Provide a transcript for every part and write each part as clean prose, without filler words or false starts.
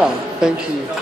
Thank you. I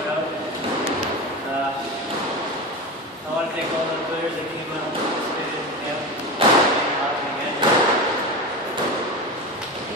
want to thank all the players that came out and participated in the camp.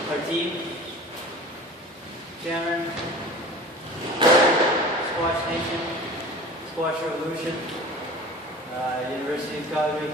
Our team, Cameron, Squash Nation, Squash Revolution, University of Calgary,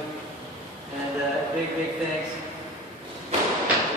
and big thanks to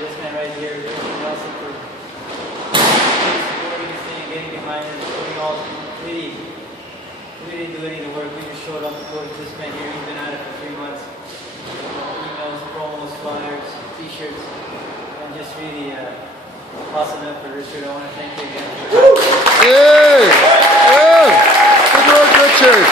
this man right here, Nelson, for supporting this thing and getting behind it and putting all the committee. We didn't do any of the work, we just showed up and coached this man here. He's been at it for 3 months. Emails, promos, flyers, t-shirts, and just really awesome effort, Richard. I want to thank you again. Yay! Yeah! Good work, Richard.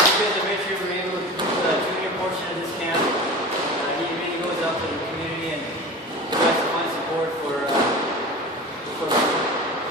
It's good that Richard were able to do the junior portion of this camp. He really goes out to the community and tries to find support for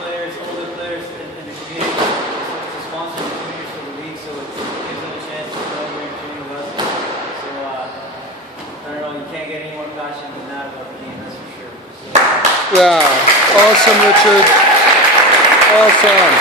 players, older players in the community. To sponsor the juniors for the league, so it gives them a chance to come over and train with us. So I don't know, you can't get any more passionate than that about the game, that's for sure. So, Yeah, awesome, Richard. Awesome.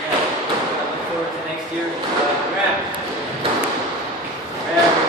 yeah, I look forward to next year. Graham,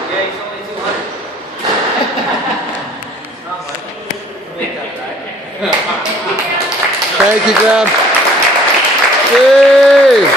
yeah, he's only 200. It's not much. Make that, right? Thank you, Graham. Yay!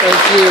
Thank you.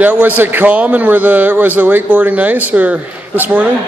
Yeah, was it calm and was the wakeboarding nice or this morning?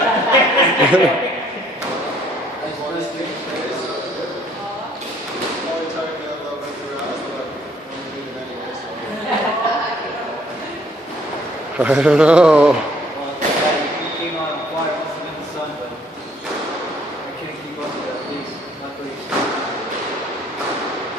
I don't know. Well, he came on quiet, must have been the sun, but I couldn't keep up with that pace. Not pretty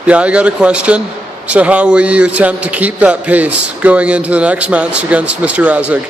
Yeah, I got a question. So how will you attempt to keep that pace going into the next match against Mr. Razik?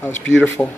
That was beautiful.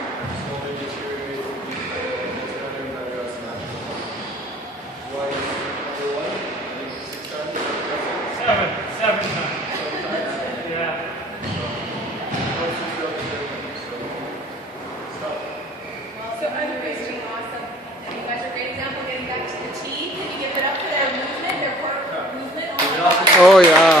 Oh yeah.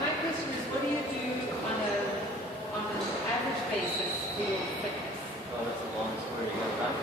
My question is, what do you do on an average basis for your fitness? Oh, that's a long story. You got that?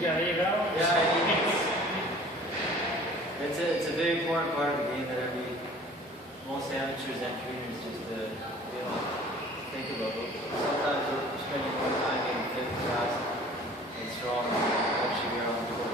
Yeah, there you go. Yeah, it's a very important part of the game that most amateurs and trainers just think about. Sometimes we're spending more time getting fit, fast, and strong, and actually we're on the court.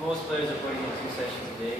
Most players are putting in 2 sessions a day,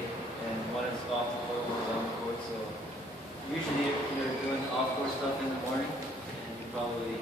and one is off the court, one is on the court. So usually if you're doing off-court stuff in the morning, and you probably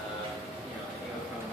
anywhere from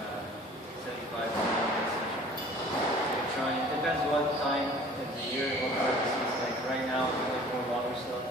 75 to 100 sessions. So you're trying, it depends what time of the year what practices. Like right now, I'm doing more longer stuff.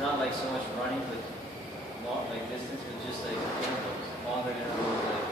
Not like so much running, but like distance, but just like intervals, longer intervals, like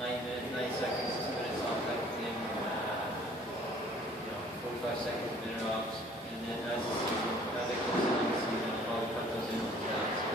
90 minutes, 90 seconds, 2 minutes off type of thing. 45 seconds of interrupts, and then as the season, as it goes on the season, I'll probably cut those intervals down. So,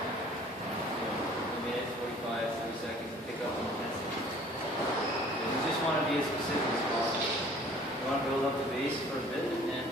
a minute, 45, 30 seconds, and pick up intensity. You just want to be as specific as possible. You want to build up the base for a bit, and then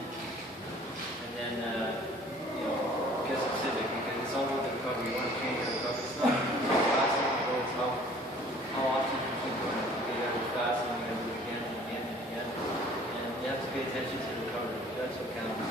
get specific, because it's all about the recovery. You want to change your recovery. It's not how fast you can go, it's how often you keep going. You gotta go fast, and you gotta do it again and again and again. And you have to pay attention to the recovery. That's what counts.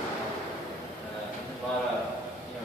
A lot of, you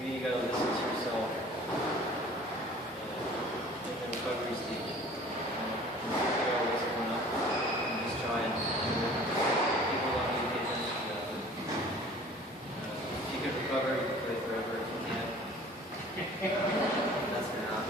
really gotta listen to yourself in the recovery stage. Figure out what's going on, and just try and people don't need to pay attention to that. If you can recover, you can play forever. If you can't, that's gonna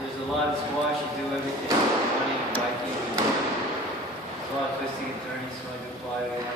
there's a lot of squash, you do everything, running, biking, there's a lot of twisting and turning, so I do flyweight, I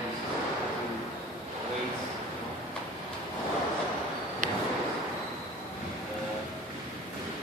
do weights,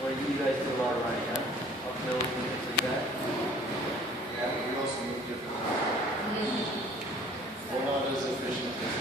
Or you guys do a lot of running, huh? Uphill, things like that? Yeah, we also move differently. We're not as efficient as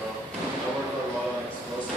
so I work a lot on explosives,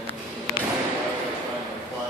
and that's why I try and apply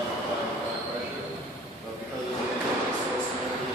pressure. But because of the engine so smooth,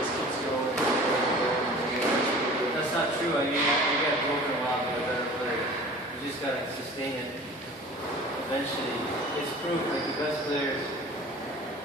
this keeps going. That's not true. I mean, you get broken a lot, but a better player. You just gotta sustain it. Eventually, it's proof that the best players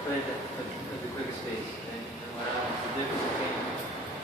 play at the quickest pace. And what happens, the difference between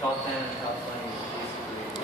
top 10 and top 20 is basically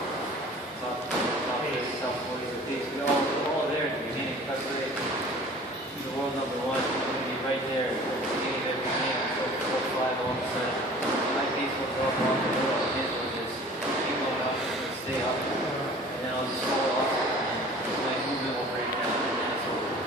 top 30, top 40 is the pace. We're all there at the beginning. If I play the world number 1, I'm going to be right there at the beginning of every game. So 4-5 all of a sudden. My pace will drop off a little. My pace will just keep going up and stay up. And then I'll just fall off. And my movement will break down. And then it's over.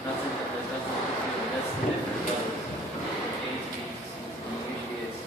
There's nothing you can do. That's the difference of A to B to C to D. Usually it's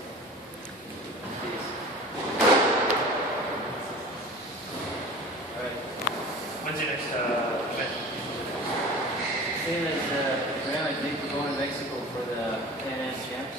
pace. Alright. When's your next event? Same as Graham, I think we're going to Mexico for the Pan Am Champs.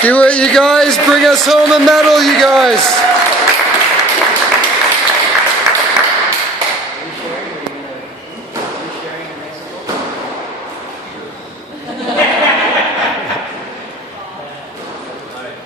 Do it, you guys. Bring us home a medal, you guys. Are you sharing? Are you sharing in Mexico? Alright.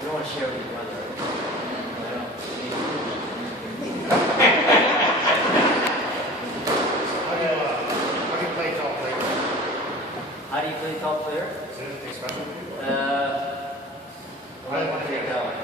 You don't want to share with your brother, right? I don't. How do you play top player? How do you play top player? Is there anything special? I want to take that one.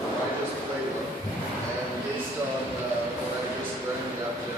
I just played them, and based on what I just learned, you have to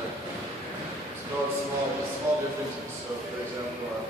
spell small differences. So, for example,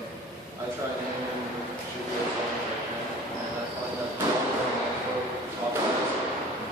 I try and aim in should be as long as I can, and I find that the longer I go top guys,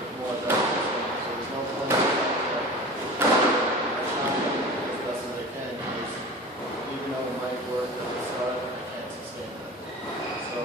the more adjustments. So there's no point in that. I try and do it as best as I can, because even though it might work at the start, I can't sustain that. So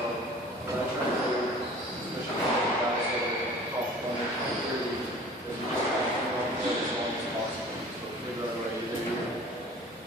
what I try to do, especially when the guys that are top 20, top 30, is you just try to keep on going as long as possible. So figure out a way, either you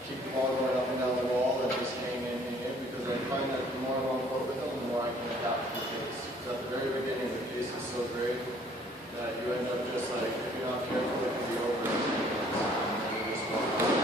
keep the ball going up and down the wall and just hang in, because I find that the more I'm on court with them, the more I can adapt to the pace. Because at the very beginning, the pace is so great that you end up just like, if you're not careful, it can be over in 2 minutes, and then you just walk out.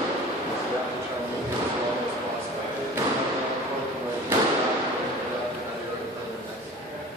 So you have to try and make it as long as possible. If you're not on court, the way you adapt to how you're going to play the next game.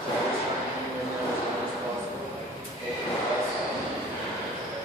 So always try to keep in there as long as possible.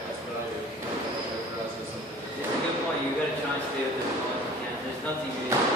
That's what I do. That's something. It's a good point. You got to try and stay with it as long as you can. There's nothing you can do.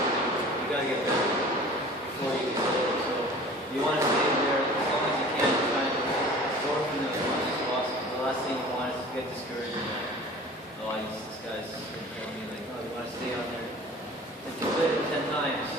You got to get better before you can play it. So you want to stay there as long as you can. Try and score from them as much as possible. The last thing you want is to get discouraged. Oh, this guy's killing me. Like, oh, you want to stay on there. If you play it 10 times,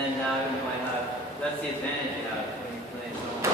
then now you might have, that's the advantage you have when you're playing someone.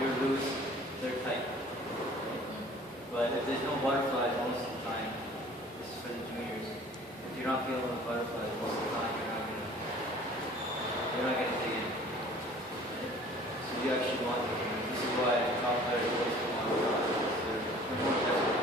You're loose, they're tight. But if there's no butterflies most of the time, this is for the juniors, if you're not feeling the butterflies most of the time, you're not gonna dig in. Right? So you actually want to. This is why top players always come on the top. They're more desperate.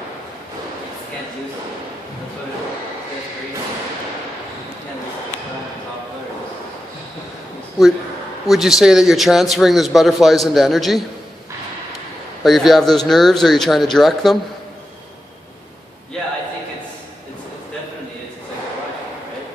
You just can't lose them. That's what it is. It's crazy. You can't lose the top players. Would you say that you're transferring those butterflies into energy? Like if you have those nerves, are you trying to direct them? Yeah, I think it's definitely it's like a rush, right?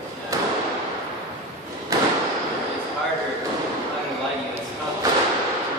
It's harder. I'm not gonna lie to you. It's tough to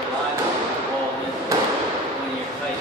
rely on the ball in when you're tight,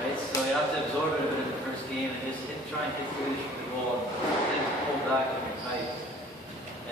right? So you have to absorb it a bit in the first game and just try and hit through the ball, and then pull back when you're tight,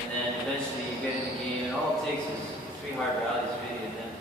and then eventually you get in the game. And all it takes is 3 hard rallies, really, and then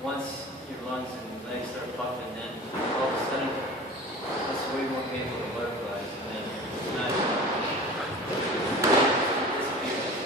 once your lungs and legs start puffing, then all of a sudden that's way more painful than butterflies, and then it's not disappears.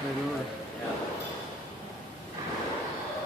I know. Yeah.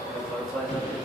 You have butterflies up there?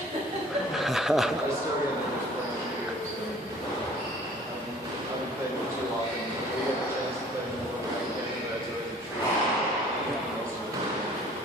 I still get nervous playing here, so I've been playing too often. We get the chance to play more when I get into that sort of treat.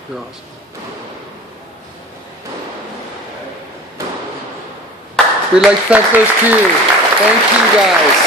You're awesome. We'd like to thank those two. Thank you guys.